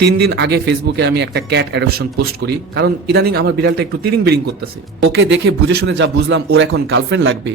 3 দিন আগে ফেসবুকে আমি একটা ক্যাট অ্যাডপশন পোস্ট করি, কারণ ইদানিং আমার বিড়ালটা একটু তিরিং বিরিং করতেছে। ওকে দেখে বুঝে শুনে যা বুঝলাম ওর এখন গার্লফ্রেন্ড লাগবে।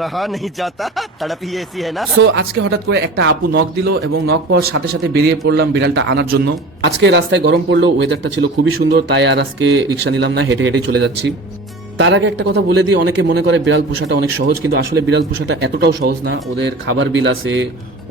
रहा नहीं जाता तड़प ही ऐसी है ना। সো আজকে হঠাৎ করে একটা আপু নক দিল এবং নক পাওয়ার সাথে সাথে বেরিয়ে পড়লাম বিড়ালটা আনার জন্য। আজকে রাস্তায় গরম পড়লো, ওয়েদারটা ছিল খুবই সুন্দর, তাই আর আজকে রিক্সা নিলাম না, হেঁটে হেঁটে চলে যাচ্ছি। তার আগে একটা কথা বলে দিই, অনেকে মনে করে বিড়াল পোষাটা অনেক সহজ, কিন্তু আসলে বিড়াল পোষাটা এতটাও সহজ না। ওদের খাবার বিল আছে,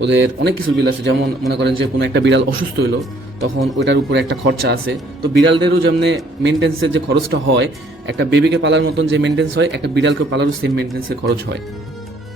ওদের অনেক কিছু বিল আছে। যেমন মনে করেন যে কোনো একটা বিড়াল অসুস্থ হলো, তখন ওইটার উপরে একটা খরচা আছে। তো বিড়ালদেরও যেমন মেনটেন্সের যে খরচটা হয়, একটা বেবিকে পালার মতন যে মেনটেন্স হয়, একটা বিড়ালকে পালারও সেম মেনটেন্সের খরচ হয়।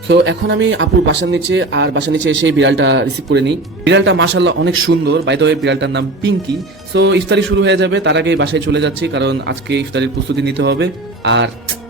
তো এখন আমি আপুর বাসার নিচে, আর বাসার নিচে এসে বিড়ালটা রিসিভ করে নিই। বিড়ালটা মাশাআল্লাহ অনেক সুন্দর, বাই দ্য ওয়ে বিড়ালটার নাম পিঙ্কি। সো ইফতারি শুরু হয়ে যাবে, তার আগে বাসায় চলে যাচ্ছি, কারণ আজকে ইফতারির প্রস্তুতি নিতে হবে। আর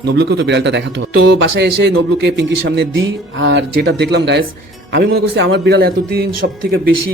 নবলুকেও তো বিড়ালটা দেখাতে হবে। তো বাসায় এসে নবলুকে পিঙ্কির সামনে দিই। আর যেটা দেখলাম গাইস, আমি মনে করছি আমার বিড়াল এতদিন সব থেকে বেশি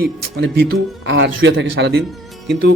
ভীতু আর শুয়ে থাকে সারাদিন, কিন্তু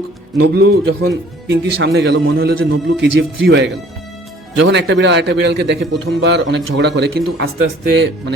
নবলু যখন পিঙ্কির সামনে গেল মনে হলো যে নবলু KGF 3 হয়ে গেল। যখন একটা বিড়াল আরেকটা বিড়ালকে দেখে প্রথমবার অনেক ঝগড়া করে, কিন্তু আস্তে আস্তে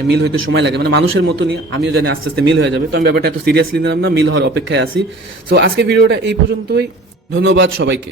মিল হইতে সময় লাগে। মানুষের মতনই আমিও জানি আস্তে আস্তে মিল হয়ে যাবে। তো আমি ব্যাপারটা এত সিরিয়াসলি নিলাম না, মিল হওয়ার অপেক্ষায় আছি। সো আজকে ভিডিওটা এই পর্যন্তই, ধন্যবাদ সবাইকে।